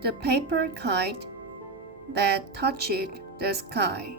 the paper kite that touched the sky.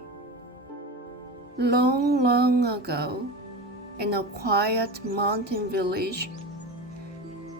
Long, long ago, in a quiet mountain village,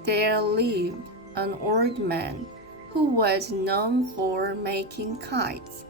there lived an old man who was known for making kites.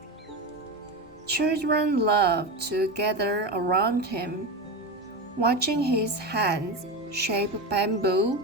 Children loved to gather around him, watching his hands shape bamboo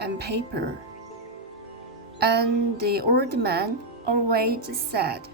and paper. And the old man always said,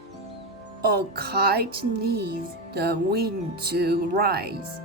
"A kite needs the wind to rise,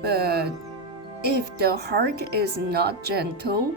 but if the heart is not gentle,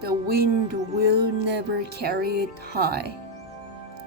the wind will never carry it high."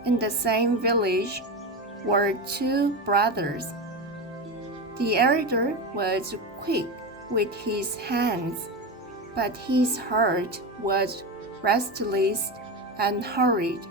In the same village were two brothers. The elder was quick with his hands, but his heart was restless and hurried.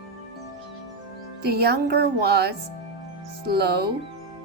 The younger was slow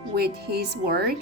with his work,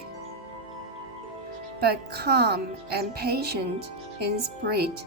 but calm and patient in spirit.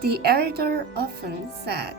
The elder often said,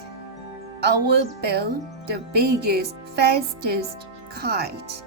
"I will build the biggest, fastest kite.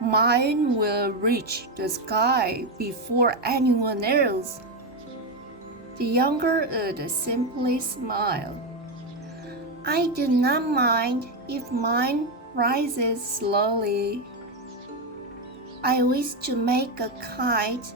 Mine will reach the sky before anyone else." The younger would simply smile. "I do not mind if mine rises slowly. I wish to make a kite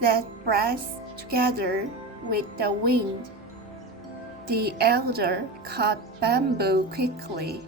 that breathes together with the wind." The elder cut bamboo quickly,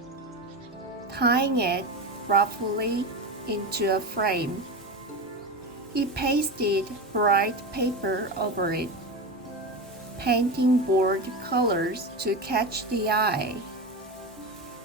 tying it roughly into a frame. He pasted bright paper over it, painting bold colors to catch the eye.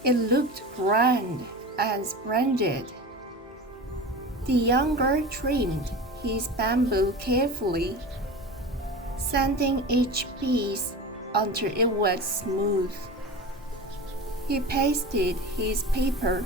It looked grand and splendid. The younger trimmed his bamboo carefully, sanding each piece until it was smooth. He pasted his paper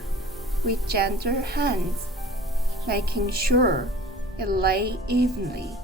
with gentle hands, making sure it lay evenly.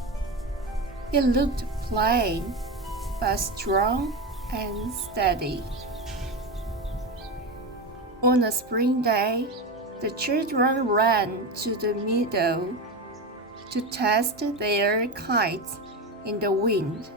It looked plain, but strong and steady. On a spring day, the children ran to the meadow to test their kites in the wind.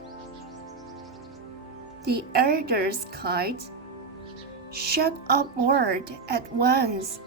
The elder's kite shot upward at once,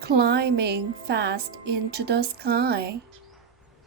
climbing fast into the sky.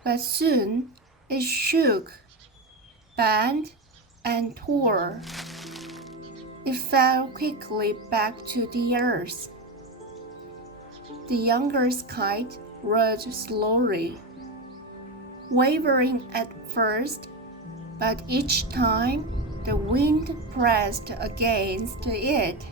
But soon it shook, bent, and tore. It fell quickly back to the earth. The younger's kite rose slowly, wavering at first, but each time the wind pressed against it.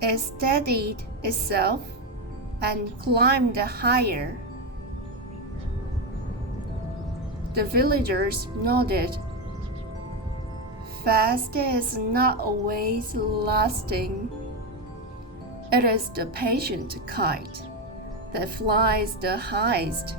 It steadied itself and climbed higher. The villagers nodded. Fast is not always lasting. It is the patient kite that flies the highest.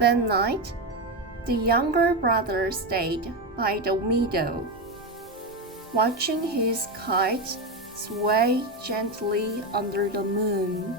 That night, the younger brother stayed by the meadow, watching his kite sway gently under the moon.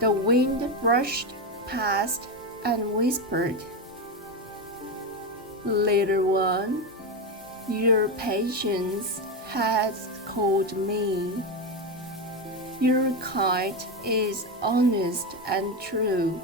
The wind brushed past and whispered, "Little one, your patience has called me. Your kite is honest and true,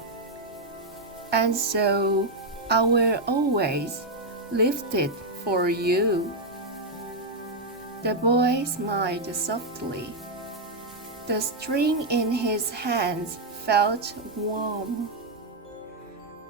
and so I will always lift it for you." The boy smiled softly. The string in his hands felt warm,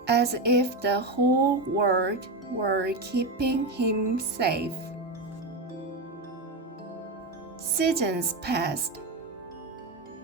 as if the whole world were keeping him safe. Seasons passed.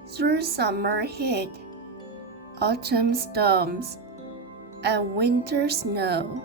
Through summer heat, autumn storms, and winter snow,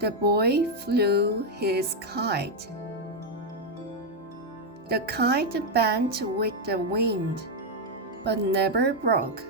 the boy flew his kite. The kite bent with the wind, but never broke.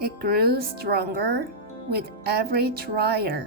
It grew stronger with every trial.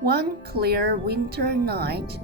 One clear winter night,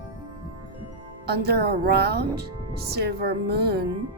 under a round silver moon,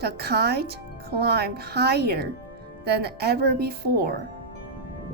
the kite climbed higher than ever before,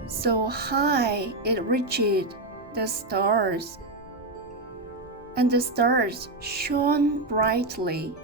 so high it reached the stars, and the stars shone brightly,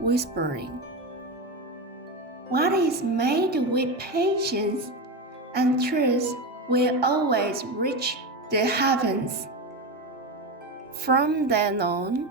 whispering, "What is made with patience and truth will always reach the heavens." From then on,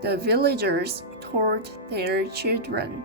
the villagers taught their children,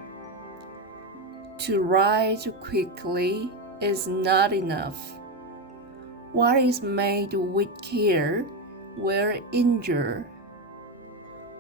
to rise quickly is not enough. What is made with care will endure.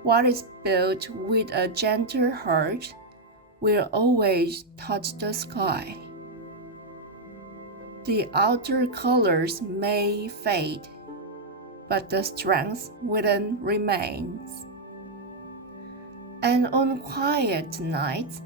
What is built with a gentle heart will always touch the sky. The outer colors may fade, but the strength within remains. And on quiet nights,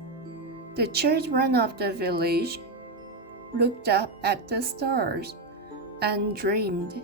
the children of the village looked up at the stars and dreamed.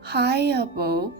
High above,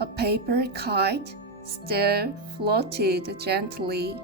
a paper kite still floated gently,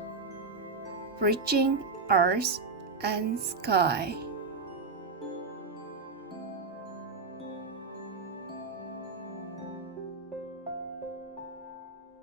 bridging earth and sky.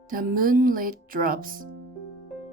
The moonlit drops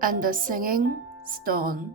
and the singing stone.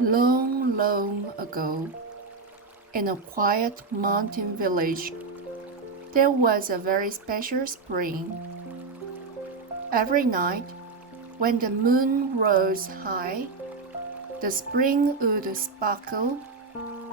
Long, long ago, in a quiet mountain village, there was a very special spring. Every night, when the moon rose high, the spring would sparkle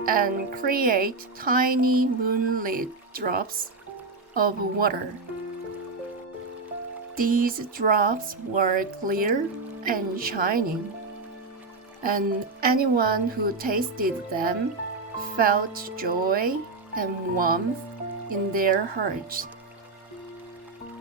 and create tiny moonlit drops of water. These drops were clear and shining, and anyone who tasted them felt joy and warmth in their hearts.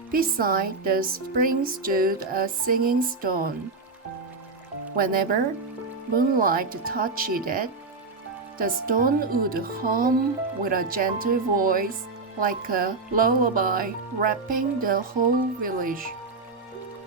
Beside the spring stood a singing stone. Whenever moonlight touched it, the stone would hum with a gentle voice, like a lullaby wrapping the whole village.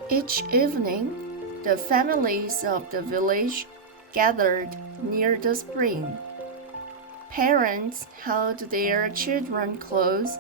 Each evening, the families of the village gathered near the spring. Parents held their children close,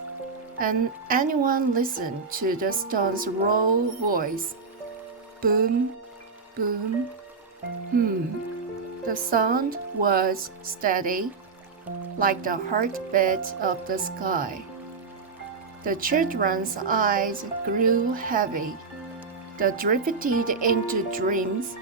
and anyone listened to the stone's raw voice. Boom, boom, The sound was steady, like the heartbeat of the sky. The children's eyes grew heavy. They drifted into dreams,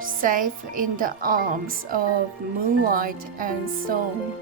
safe in the arms of moonlight and song.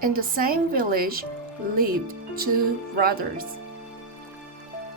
In the same village lived two brothers.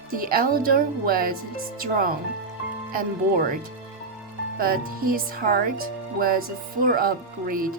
The elder was strong and bold, but his heart was full of greed.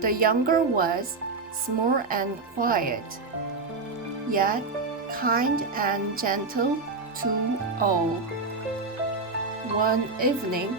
The younger was small and quiet, yet kind and gentle to all. One evening,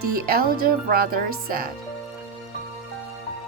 the elder brother said,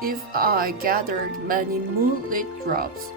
"If I gathered many moonlit drops,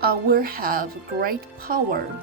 I will have great power."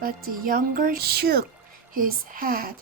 But the younger shook his head.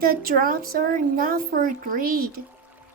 "The drops are not for greed.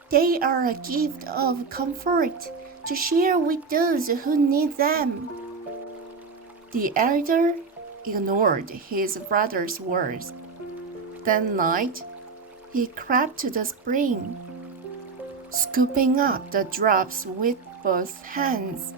They are a gift of comfort to share with those who need them." The elder ignored his brother's words. That night, he crept to the spring, scooping up the drops with both hands.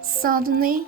Suddenly,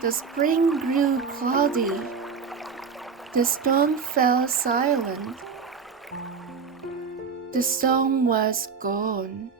the spring grew cloudy. The stone fell silent. The song was gone.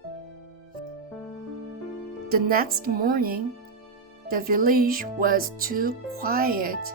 The next morning, the village was too quiet.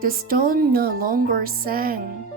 The stone no longer sang.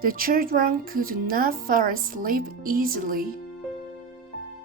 The children could not fall asleep easily.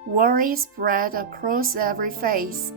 Worry spread across every face.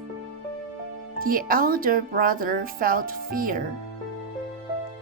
The elder brother felt fear.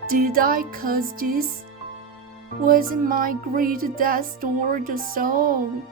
Did I cause this? Was it my greed that stole the song?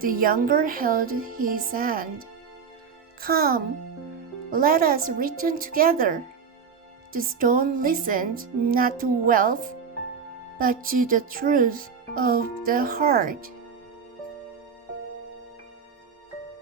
The younger held his hand. "Come, let us return together." The stone listened not to wealth, but to the truth of the heart.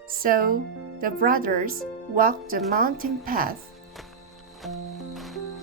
So the brothers walked the mountain path.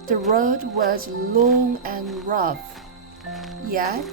The road was long and rough, yet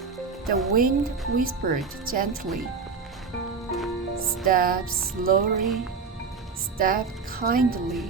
the wind whispered gently. "Step slowly, step kindly.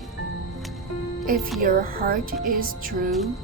If your heart is true,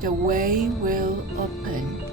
the way will open."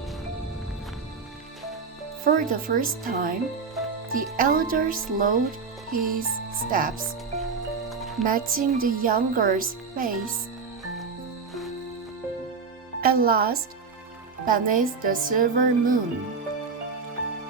For the first time, the elder slowed his steps, matching the younger's pace. At last, beneath the silver moon,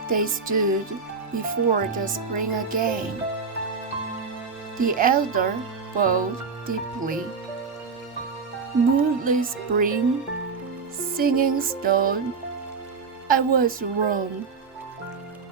they stood before the spring again. The elder bowed deeply. "Moonlit spring, singing stone, I was wrong.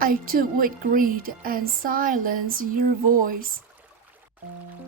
I took with greed and silence your voice.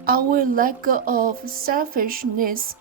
I will let go of selfishness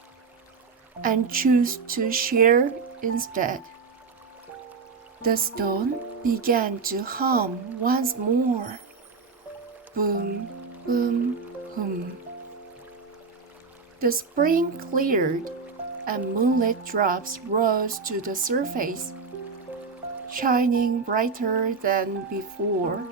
and choose to share instead." The stone began to hum once more. Boom, boom, hum. The spring cleared, and moonlit drops rose to the surface, shining brighter than before.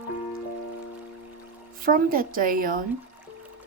From that day on,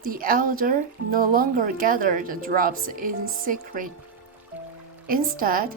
the elder no longer gathered the drops in secret. Instead,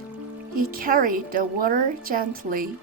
he carried the water gently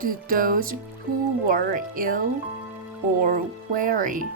to those who were ill or weary.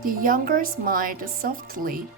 The younger smiled softly.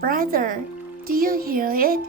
"Brother, do you hear it?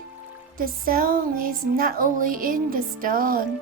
The song is not only in the stone,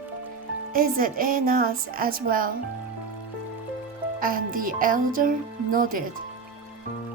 is it in us as well?" And the elder nodded.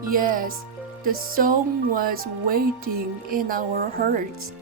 Yes, the song was waiting in our hearts.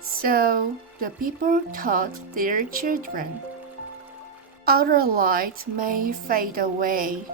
So the people taught their children, "Outer light may fade away,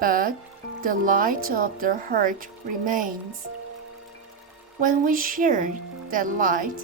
but the light of the heart remains." When we share that light,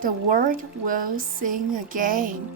the world will sing again.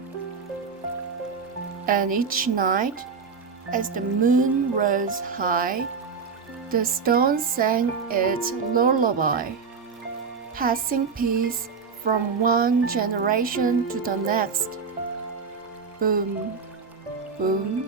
And each night, as the moon rose high, the stone sang its lullaby, passing peace from one generation to the next. Boom, boom,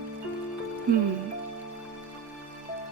hmm.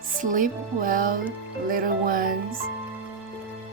Sleep well, little ones.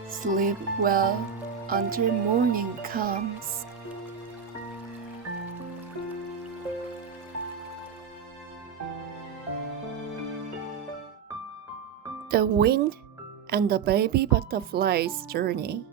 Sleep well until morning comes. The Wind and the Baby Butterfly's Journey.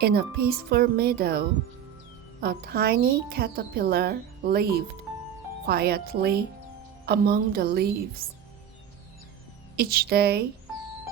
In a peaceful meadow, a tiny caterpillar lived quietly among the leaves. Each day,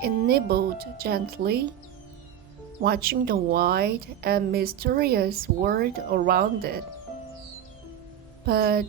it nibbled gently, watching the wide and mysterious world around it. But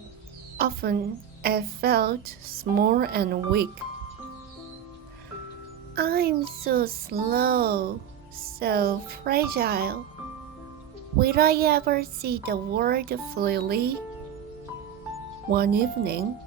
often it felt small and weak. "I'm so slow, so fragile. Will I ever see the world fully?" One evening,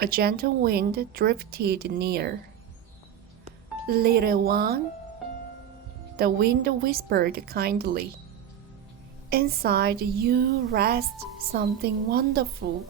a gentle wind drifted near. "Little one," the wind whispered kindly, "inside you rests something wonderful.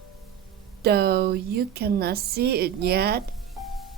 Though you cannot see it yet,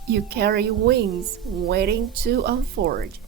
you carry wings waiting to unfold."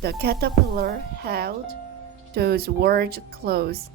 The caterpillar held those words close,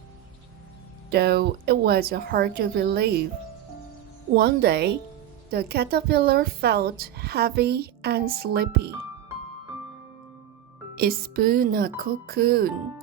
though it was hard to believe. One day, the caterpillar felt heavy and sleepy. It spun a cocoon,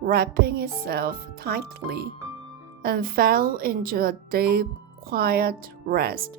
wrapping itself tightly, and fell into a deep, quiet rest.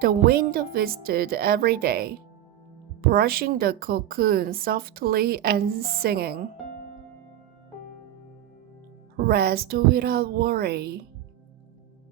The wind visited every day, brushing the cocoon softly and singing. Rest without worry.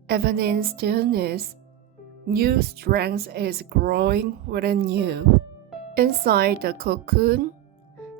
Even in stillness, new strength is growing within you. Inside the cocoon,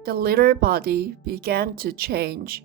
the little body began to change.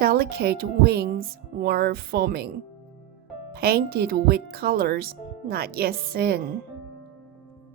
Delicate wings were forming, painted with colors not yet seen.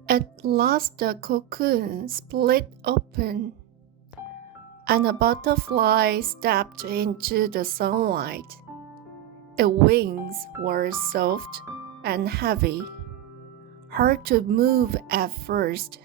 At last the cocoon split open, and a butterfly stepped into the sunlight. Its wings were soft and heavy, hard to move at first.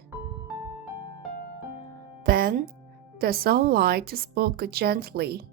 Then the sunlight spoke gently.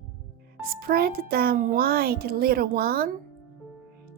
"Spread them wide, little one.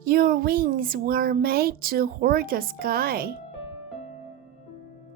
Your wings were made to hold the sky."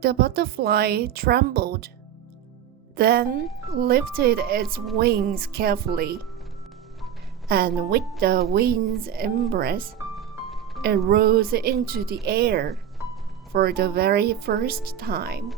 The butterfly trembled, then lifted its wings carefully, and with the wind's embrace, it rose into the air for the very first time.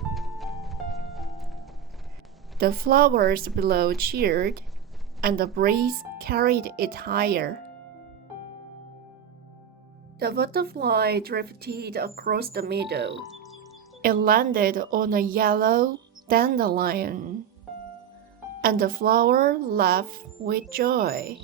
The flowers below cheered, and the breeze carried it higher. The butterfly drifted across the meadow. It landed on a yellow dandelion, and the flower laughed with joy.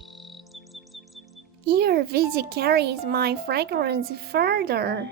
"Your visit carries my fragrance further,"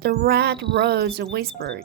the red rose whispered.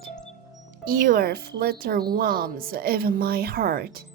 "Your flutter warms even my heart."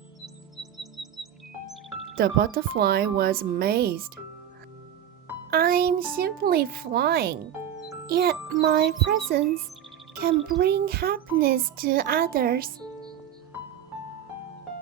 The butterfly was amazed. "I'm simply flying, yet my presence can bring happiness to others."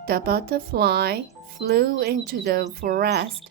The butterfly flew into the forest.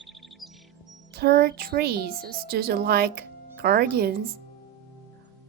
Tall trees stood like guardians,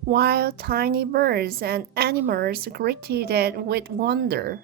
while tiny birds and animals greeted it with wonder.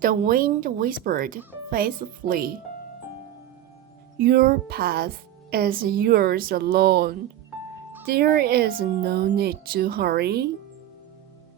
The wind whispered faithfully, "Your path is yours alone. There is no need to hurry.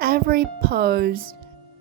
Every pause,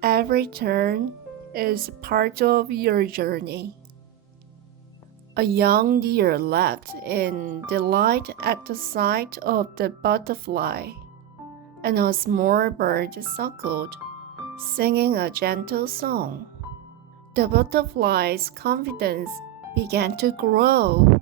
every turn is part of your journey." A young deer leapt in delight at the sight of the butterfly, and a small bird suckled, singing a gentle song. The butterfly's confidence began to grow.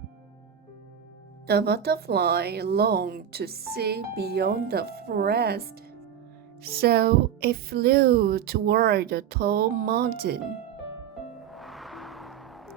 The butterfly longed to see beyond the forest, so it flew toward a tall mountain.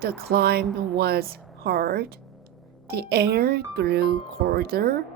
The climb was hard. The air grew colder,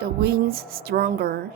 the winds stronger,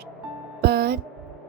but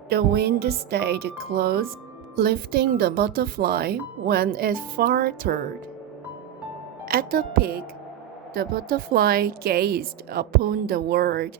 the wind stayed close, lifting the butterfly when it faltered. At the peak, the butterfly gazed upon the world.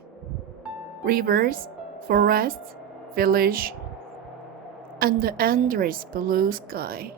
Rivers, forests, village, and the endless blue sky.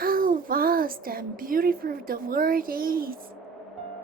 "How vast and beautiful the world is,"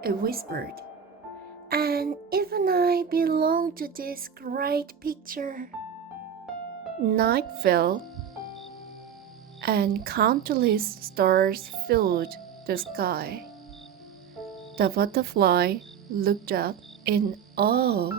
it whispered. "And even I belong to this great picture." Night fell, and countless stars filled the sky. The butterfly looked up in awe.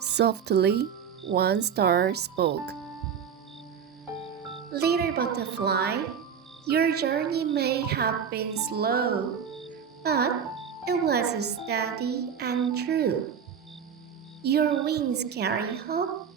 Softly, one star spoke. "Little butterfly, your journey may have been slow, but it was steady and true. Your wings carry hope,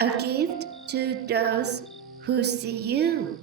a gift to those who see you."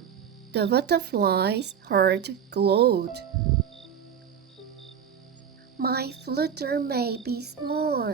The butterfly's heart glowed. "My flutter may be small,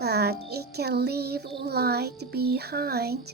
but it can leave light behind,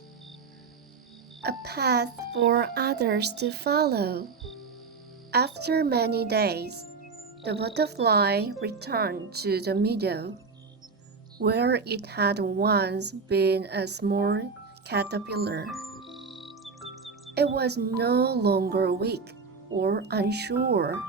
a path for others to follow." After many days, the butterfly returned to the meadow, where it had once been a small caterpillar. It was no longer weak or unsure.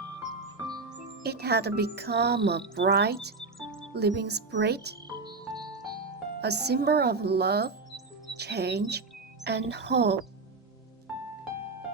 It had become a bright, living spirit, a symbol of love, change, and hope.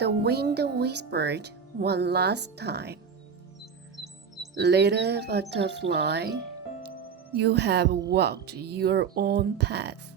The wind whispered one last time, "Little butterfly, you have walked your own path,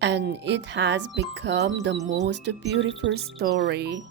and it has become the most beautiful story."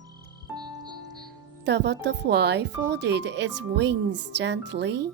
The butterfly folded its wings gently,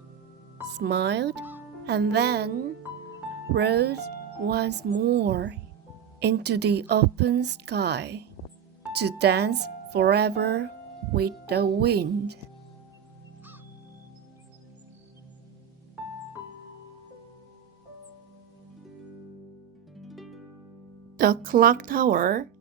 smiled, and then rose once more into the open sky to dance forever with the wind. The clock tower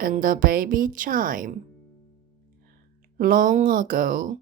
and the baby chime. Long ago,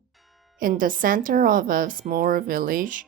in the center of a small village,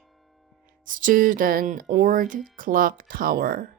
stood an old clock tower.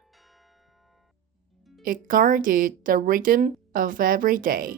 It guarded the rhythm of every day,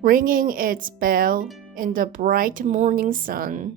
ringing its bell in the bright morning sun,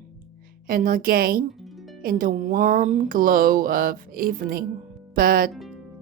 and again in the warm glow of evening. But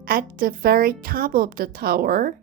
at the very top of the tower,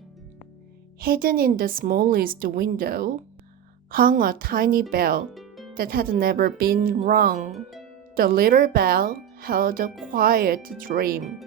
hidden in the smallest window, hung a tiny bell that had never been rung. The little bell held a quiet dream.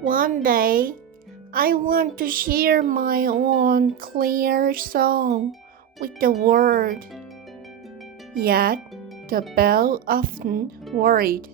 "One day, I want to share my own clear song with the world." Yet, the bell often worried.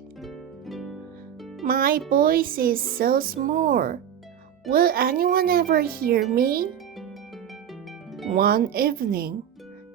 "My voice is so small. Will anyone ever hear me?" One evening,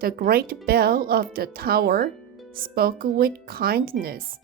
the great bell of the tower spoke with kindness.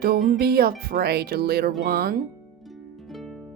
"Don't be afraid, little one.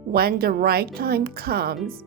When the right time comes,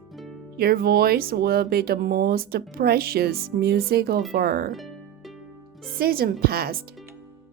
your voice will be the most precious music of all." Season passed.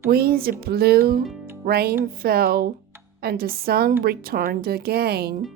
Winds blew, rain fell, and the sun returned again.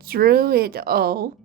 Through it all,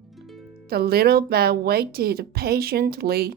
the little bell waited patiently,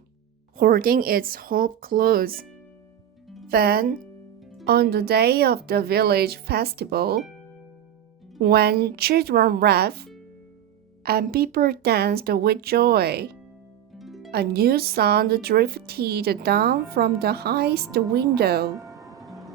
holding its hope close. Then, on the day of the village festival, when children laughed and people danced with joy, a new sound drifted down from the highest window.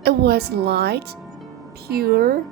It was light, pure,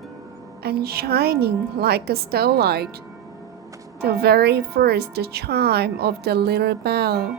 and shining like a starlight, the very first chime of the little bell.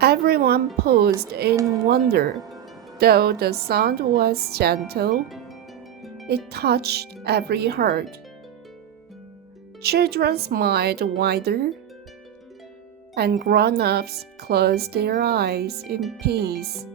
Everyone paused in wonder. Though the sound was gentle, it touched every heart. Children smiled wider, and grown-ups closed their eyes in peace.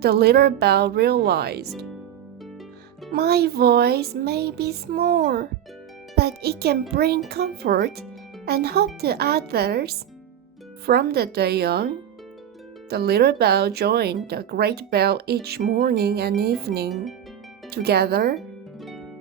The little bell realized, "My voice may be small, but it can bring comfort and hope to others." From that day on, the little bell joined the great bell each morning and evening. Together,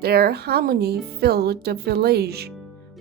their harmony filled the village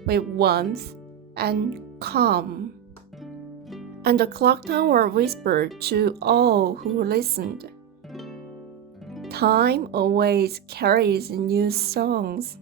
with warmth and calm. And the clock tower whispered to all who listened, "Time always carries new songs.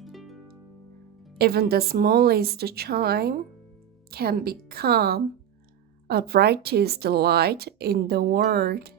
Even the smallest chime can become a brightest light in the world."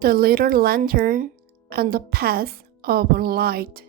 The little lantern and the path of light.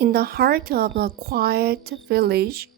In the heart of a quiet village,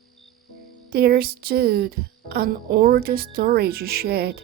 there stood an old storage shed.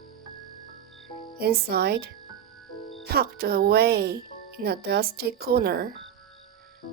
Inside, tucked away in a dusty corner,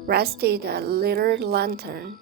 rested a little lantern.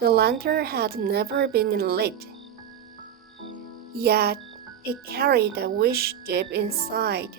The lantern had never been lit, yet it carried a wish deep inside.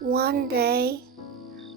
"One day,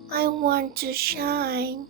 I want to shine.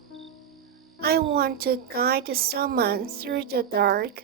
I want to guide someone through the dark."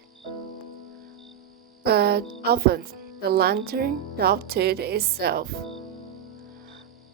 But often the lantern doubted itself.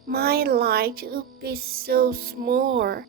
"My light would be so small.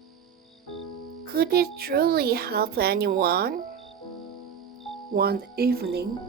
Could it truly help anyone?" One evening,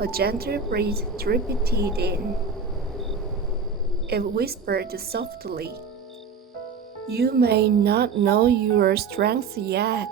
a gentle breeze drifted in. it whispered softly. You may not know your strength yet,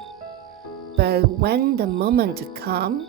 but when the moment comes,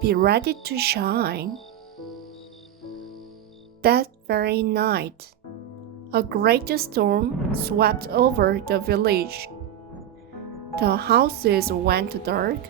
be ready to shine. That very night, a great storm swept over the village. The houses went dark,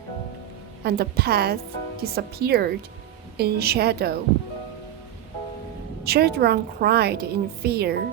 and the path disappeared in shadow. Children cried in fear,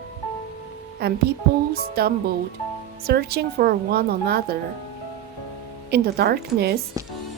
and people stumbled, searching for one another. In the darkness,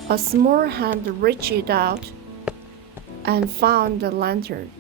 a small hand reached out and found the lantern.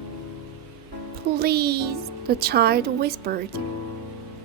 Please, the child whispered,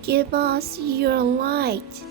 give us your light.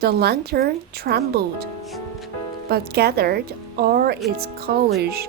The lantern trembled, but gathered all its courage.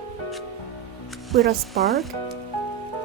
With a spark,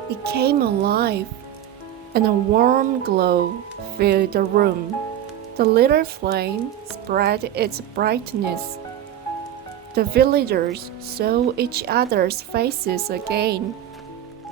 it came alive, and a warm glow filled the room. The little flame spread its brightness. The villagers saw each other's faces again.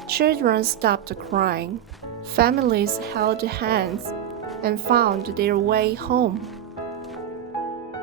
Children stopped crying. Families held hands and found their way home.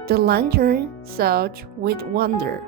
The lantern thought with wonder,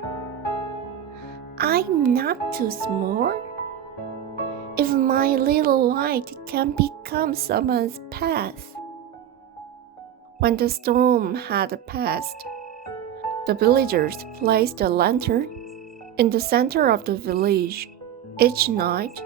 I'm not too small. If my little light can become someone's path. When the storm had passed, the villagers placed the lantern in the center of the village. Each night,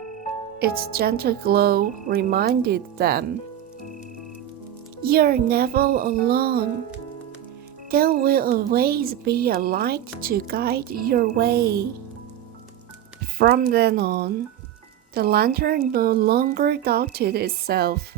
its gentle glow reminded them, you're never alone. There will always be a light to guide your way. From then on, the lantern no longer doubted itself.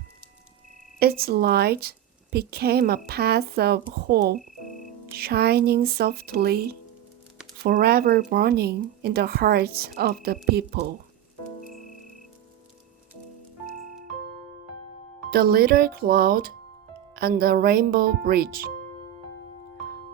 Its light became a path of hope, shining softly, forever burning in the hearts of the people. The Little Cloud and the Rainbow Bridge.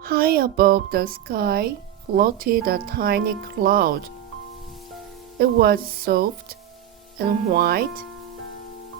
High above the sky floated a tiny cloud. It was soft and white,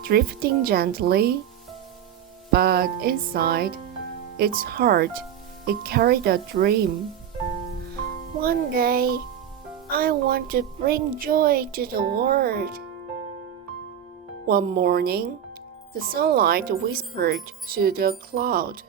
drifting gently, but inside its heart it carried a dream. One day, I want to bring joy to the world. One morning, the sunlight whispered to the cloud,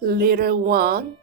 little one,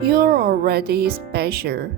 you're already special.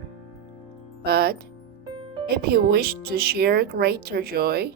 But if you wish to share greater joy,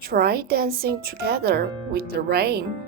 try dancing together with the rain.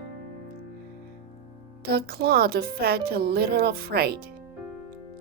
The cloud felt a little afraid.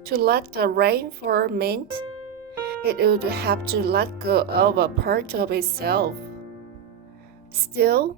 To let the rain fall meant it would have to let go of a part of itself. Still,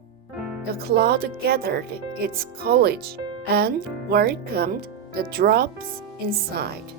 the cloud gathered its courage and welcomed the drops inside.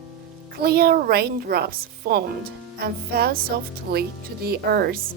Clear raindrops formed and fell softly to the earth.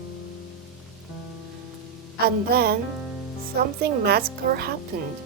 And then something magical happened.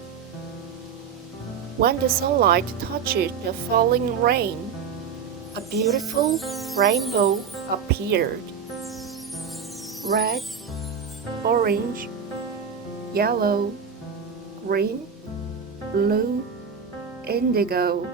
When the sunlight touched the falling rain, a beautiful rainbow appeared. Red, orange, yellow, green, blue, indigo,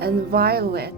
and violet.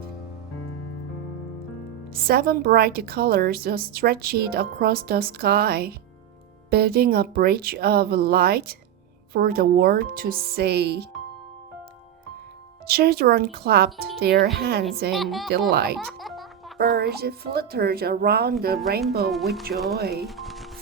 7 bright colors stretched across the sky, building a bridge of light for the world to see. Children clapped their hands in delight. Birds fluttered around the rainbow with joy.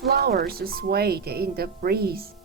Flowers swayed in the breeze,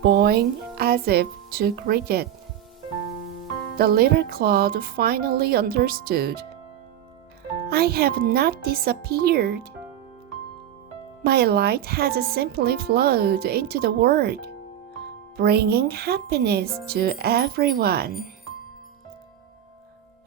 bowing as if to greet it. The little cloud finally understood. I have not disappeared. My light has simply flowed into the world, bringing happiness to everyone.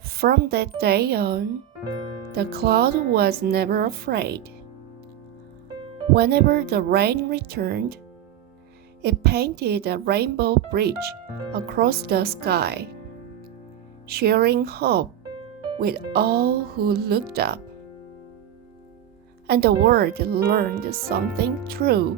From that day on, the cloud was never afraid. Whenever the rain returned, it painted a rainbow bridge across the sky, sharing hope with all who looked up. and the world learned something true.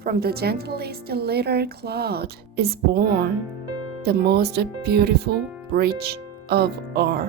From the gentlest little cloud is born the most beautiful bridge of all.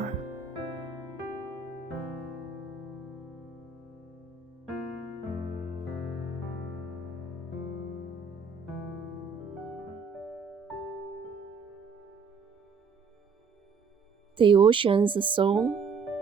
The Ocean's Song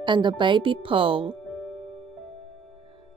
and the Baby Pole.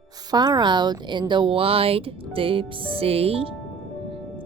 Far out in the wide, deep sea,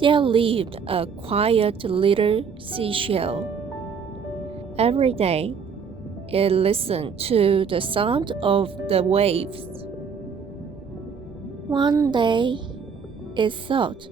there lived a quiet little seashell. Every day, it listened to the sound of the waves. One day, it thought,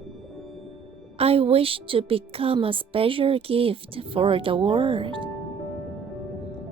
I wish to become a special gift for the world.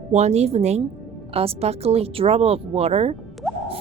One evening, a sparkling drop of water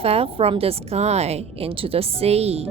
fell from the sky into the sea.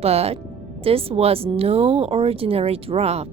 But this was no ordinary drop.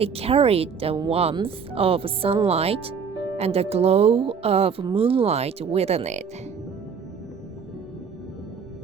It carried the warmth of sunlight and the glow of moonlight within it.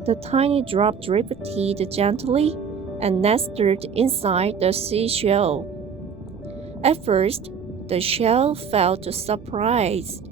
The tiny drop drifted gently and nestled inside the seashell. At first, the shell felt surprised,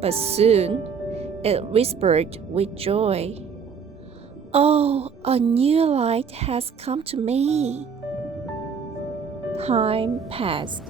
but soon it whispered with joy, "Oh, a new light has come to me." Time passed.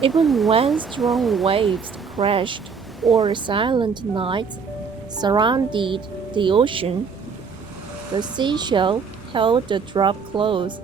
Even when strong waves crashed or silent nights surrounded the ocean, the seashell held the drop close,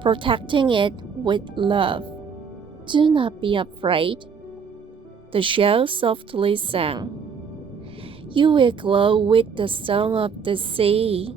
protecting it with love. "Do not be afraid," the shell softly sang. "You will glow with the song of the sea."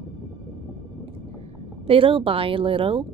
Little by little,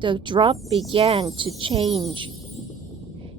the drop began to change.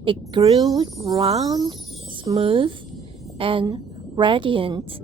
It grew round, smooth, and radiant,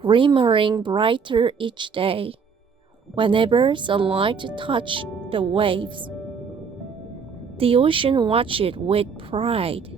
glimmering brighter each day whenever sunlight touched the waves. The ocean watched it with pride.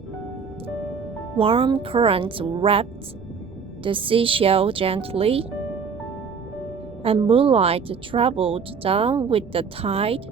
Warm currents wrapped the seashell gently, and moonlight traveled down with the tide,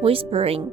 whispering,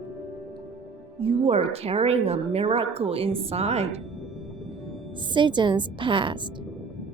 "You are carrying a miracle inside." Seasons passed,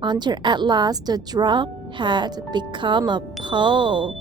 until at last the drop had become a pearl,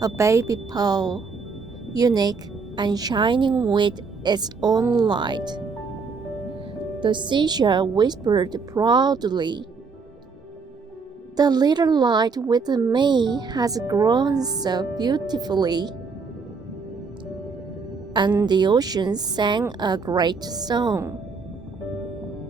a baby pearl, unique and shining with its own light. The seashell whispered proudly, "The little light within me has grown so beautifully." And the ocean sang a great song.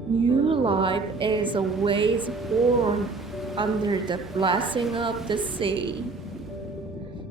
New life is always born under the blessing of the sea.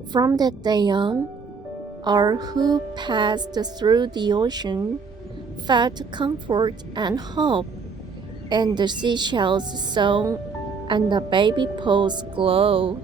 From that day on, all who passed through the ocean felt comfort and hope in the seashell's song and the baby pool's glow.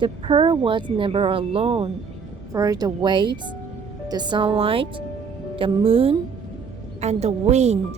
The pearl was never alone, for the waves, the sunlight, the moon, and the wind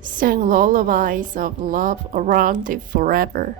sang lullabies of love around it forever.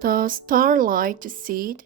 The starlight seed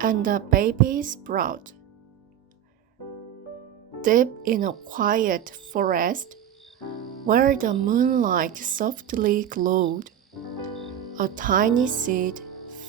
and the baby sprout. Deep in a quiet forest, where the moonlight softly glowed, a tiny seed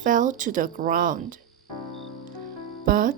fell to the ground. But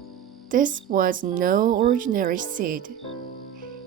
this was no ordinary seed.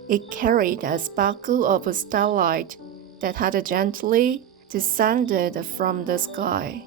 It carried a sparkle of starlight that had gently descended from the sky.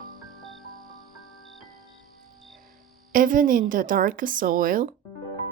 Even in the dark soil,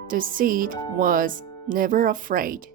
the seed was never afraid.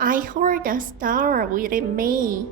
"I hold a star within me.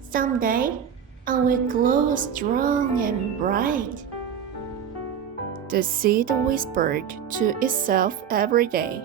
Someday, I will glow strong and bright," the seed whispered to itself every day.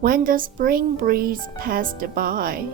When the spring breeze passed by,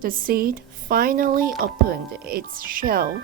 the seed finally opened its shell.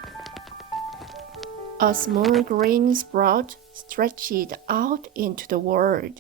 A small green sprout stretched out into the world.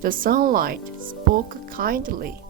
The sunlight spoke kindly.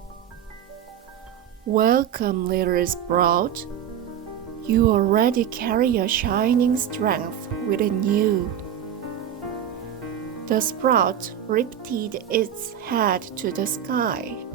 "Welcome, little sprout. You already carry a shining strength within you." The sprout lifted its head to the sky.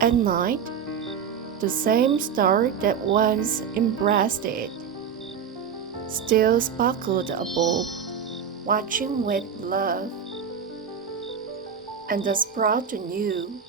At night, the same star that once embraced it still sparkled above, watching with love. And the sprout knew,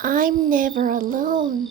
"I'm never alone.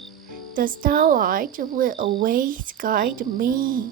The starlight will always guide me."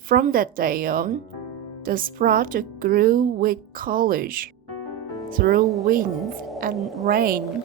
From that day on, the sprout grew with courage. Through winds and rain,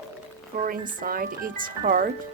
for inside its heart,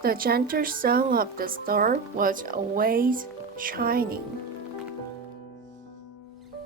the gentle song of the star was always shining.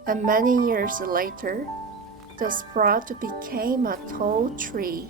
And many years later, the sprout became a tall tree,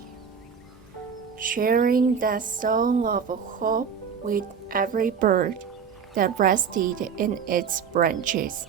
sharing that song of hope with every bird that rested in its branches.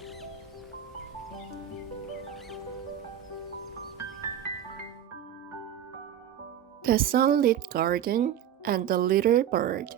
The Sunlit Garden and the Little Bird.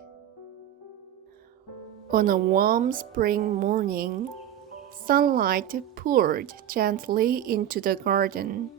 On a warm spring morning, sunlight poured gently into the garden.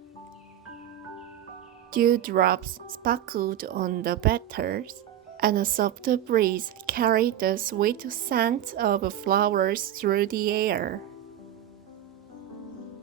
Dewdrops sparkled on the petals, and a soft breeze carried the sweet scent of flowers through the air.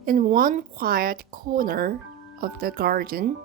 In one quiet corner of the garden,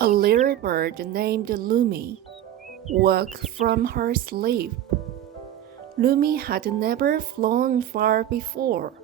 a little bird named Lumi woke from her sleep. Lumi had never flown far before.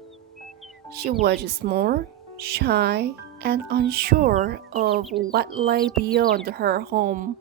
She was small, shy, and unsure of what lay beyond her home.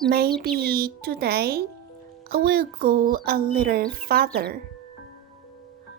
"Maybe today I will go a little farther,"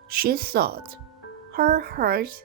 she thought, her heart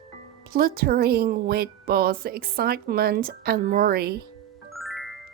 fluttering with both excitement and worry.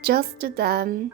Just then,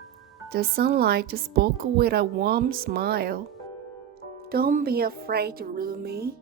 the sunlight spoke with a warm smile. "Don't be afraid, Lumi.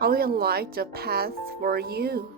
I will light the path for you."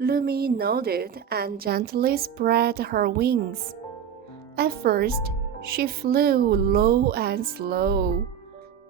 Lumi nodded and gently spread her wings. At first, she flew low and slow,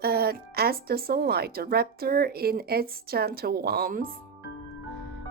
but as the sunlight wrapped her in its gentle warmth,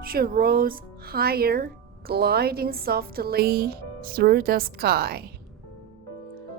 she rose higher, gliding softly through the sky.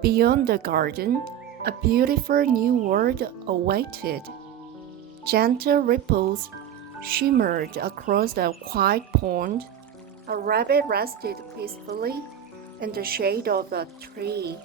Beyond the garden, a beautiful new world awaited. Gentle ripples shimmered across the quiet pond. A rabbit rested peacefully in the shade of a tree,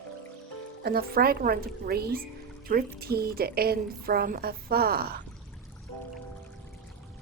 and a fragrant breeze drifted in from afar.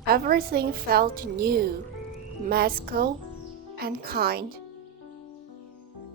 Everything felt new, magical, and kind.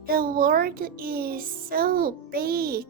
"The world is so big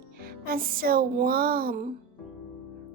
and so warm,"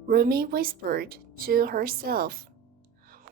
Rumi whispered to herself.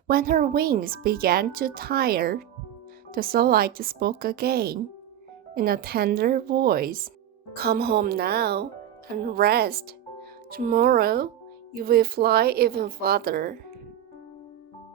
When her wings began to tire, the sunlight spoke again, in a tender voice. "Come home now and rest. Tomorrow you will fly even farther."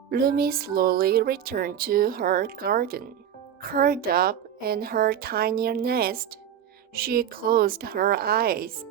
Lumi slowly returned to her garden. Curled up in her tiny nest, she closed her eyes,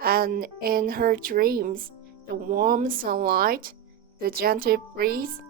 and in her dreams, the warm sunlight, the gentle breeze,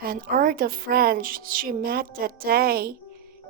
and all the friends she met that day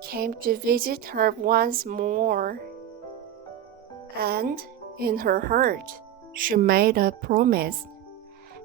came to visit her once more. And in her heart, she made a promise.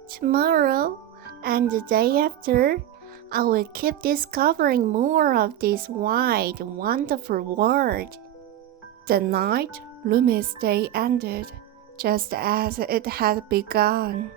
"Tomorrow and the day after, I will keep discovering more of this wide, wonderful world." The night Lumi's day ended just as it had begun,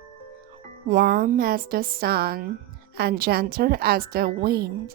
warm as the sun and gentle as the wind.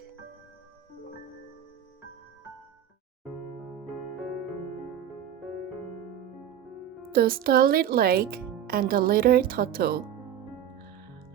The Starlit Lake and the Little Turtle.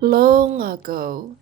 Long ago,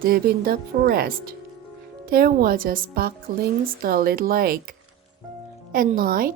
deep in the forest, there was a sparkling starlit lake. At night,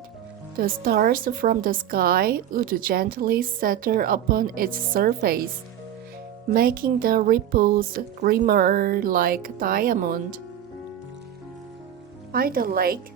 The stars from the sky would gently settle upon its surface, making the ripples glimmer like diamond. By the lake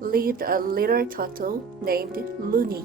lived a little turtle named Looney.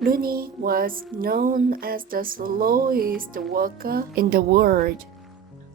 Looney was known as the slowest walker in the world,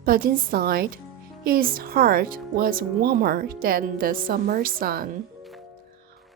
but inside, his heart was warmer than the summer sun.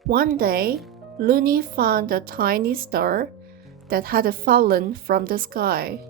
One day, Looney found a tiny star that had fallen from the sky.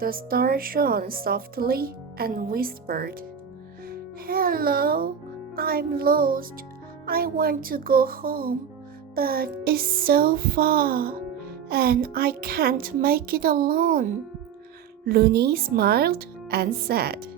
The star shone softly and whispered, "Hello, I'm lost. I want to go home, but it's so far, and I can't make it alone." Looney smiled and said,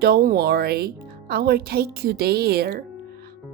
"Don't worry, I will take you there.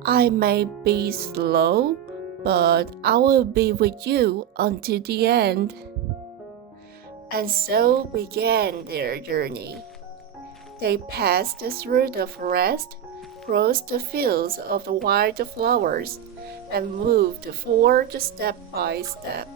I may be slow, but I will be with you until the end." And so began their journey. They passed through the forest, crossed the fields of the wild flowers, and moved forward step by step.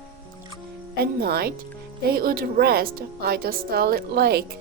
At night, they would rest by the Starlight lake,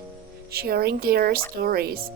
sharing their stories.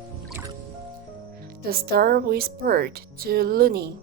The star whispered to Looney,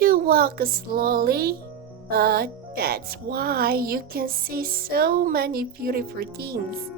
"You walk slowly, but that's why you can see so many beautiful things.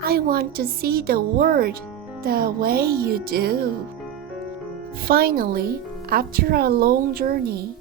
I want to see the world the way you do." Finally, after a long journey,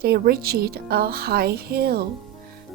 they reached a high hill,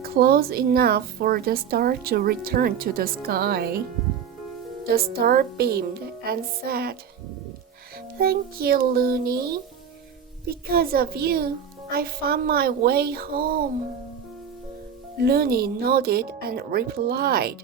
close enough for the star to return to the sky. The star beamed and said, "Thank you, Looney. Because of you, I found my way home." Looney nodded and replied,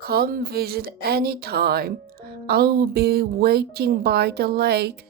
"Come visit any time. I will be waiting by the lake."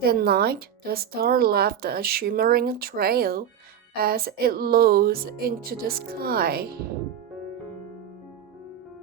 That night, the star left a shimmering trail as it rose into the sky.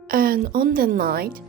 And on that night,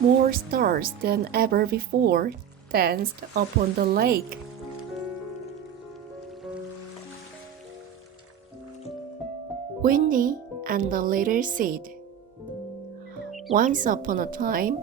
more stars than ever before danced upon the lake. Windy and the Little Seed. Once upon a time,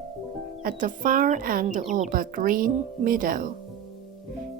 at the far end of a green meadow,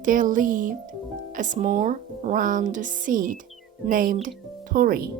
there lived a small round seed named Tori.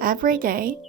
Every day,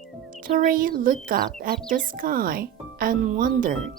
Tori looked up at the sky and wondered,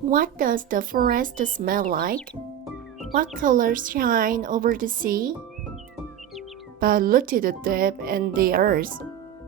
"What does the forest smell like? What colors shine over the sea?" But rooted deep in the earth,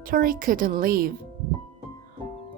Tori couldn't leave.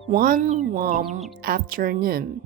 One warm afternoon,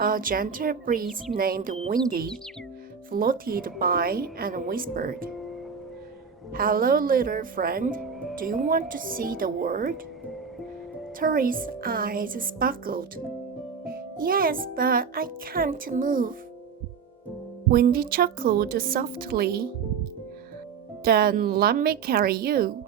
a gentle breeze named Windy floated by and whispered, "Hello, little friend. Do you want to see the world?" Tori's eyes sparkled. "Yes, but I can't move." Windy chuckled softly. "Then let me carry you."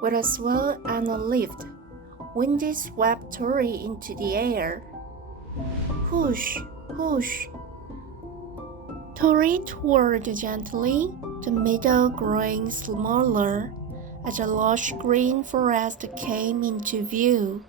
With a swell and a lift, Windy swept Tori into the air. Whoosh, whoosh. Tori twirled gently, the meadow growing smaller as a lush green forest came into view.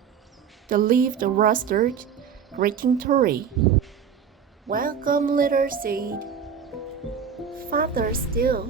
The leaves rustled, greeting Tori. "Welcome, little seed." Farther still,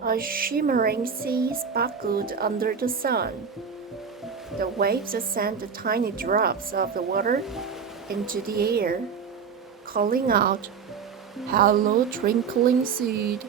a shimmering sea sparkled under the sun. The waves sent the tiny drops of the water into the air, calling out, "Hello, twinkling seed."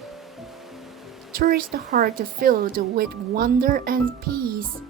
Tori's heart filled with wonder and peace.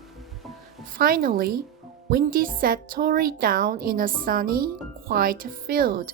Finally, Windy sat Tori down in a sunny, quiet field.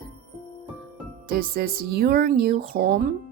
"This is your new home,"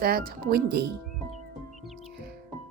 said Windy.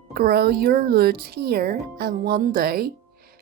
"Grow your roots here, and one day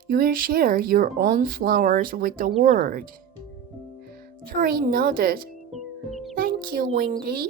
you will share your own flowers with the world." Tori nodded. "Thank you, Windy.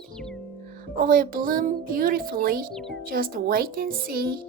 I will bloom beautifully. Just wait and see."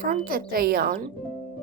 From that day on,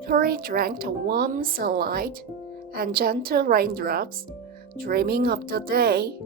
Tori drank the warm sunlight and gentle raindrops, dreaming of the day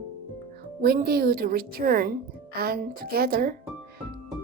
When they would return, and together,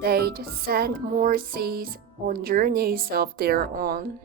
they'd send more seeds on journeys of their own.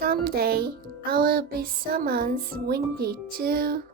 Someday, I will be someone's windy too.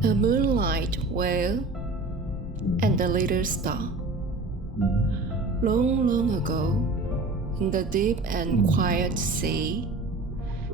The moonlight whale and the little star. Long, long ago, in the deep and quiet sea,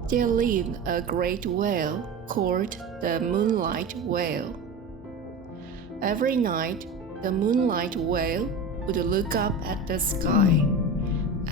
there lived a great whale called the moonlight whale. Every night, the moonlight whale would look up at the sky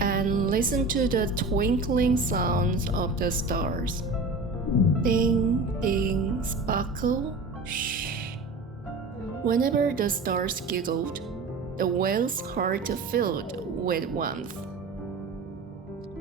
and listen to the twinkling sounds of the stars. Ding, ding, sparkle, shh. Whenever the stars giggled, the whale's heart filled with warmth.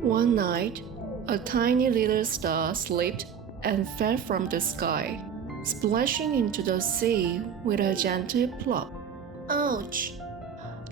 One night, a tiny little star slipped and fell from the sky, splashing into the sea with a gentle plop. Ouch!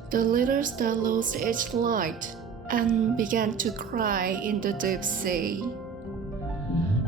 The little star lost its light and began to cry in the deep sea.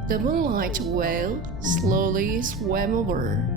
The moonlight whale slowly swam over.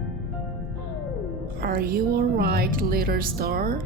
Are you alright, little star?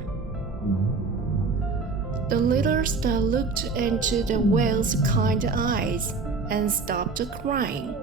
The little star looked into the whale's kind eyes and stopped crying.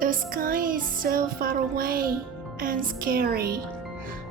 The sky is so far away and scary.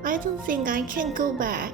I don't think I can go back.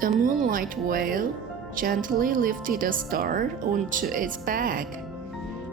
The moonlight whale gently lifted the star onto its back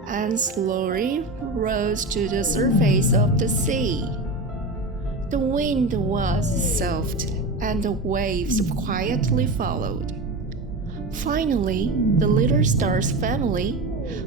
and slowly rose to the surface of the sea. The wind was soft and the waves quietly followed. Finally, the little star's family,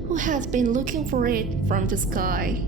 who had been looking for it from the sky,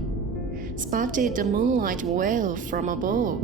spotted the moonlight whale from above.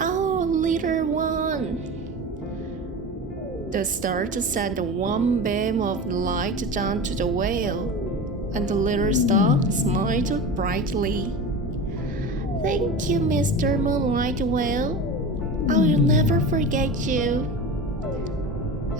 Oh, little one! The star sent a warm beam of light down to the whale, and the little star smiled brightly. Thank you, Mr. Moonlight Whale. I will never forget you.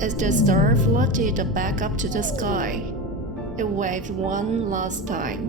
As the star floated back up to the sky, it waved one last time.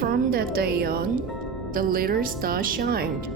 From that day on, the little star shined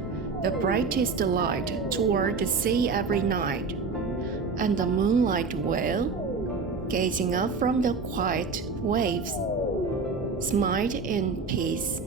the brightest light toward the sea every night, and the moonlight whale, gazing up from the quiet waves, smiled in peace.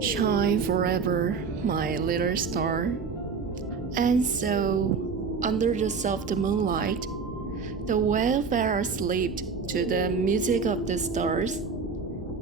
Shine forever, my little star. And so, under the soft moonlight, the whale fell asleep to the music of the stars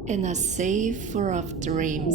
in a sea full of dreams.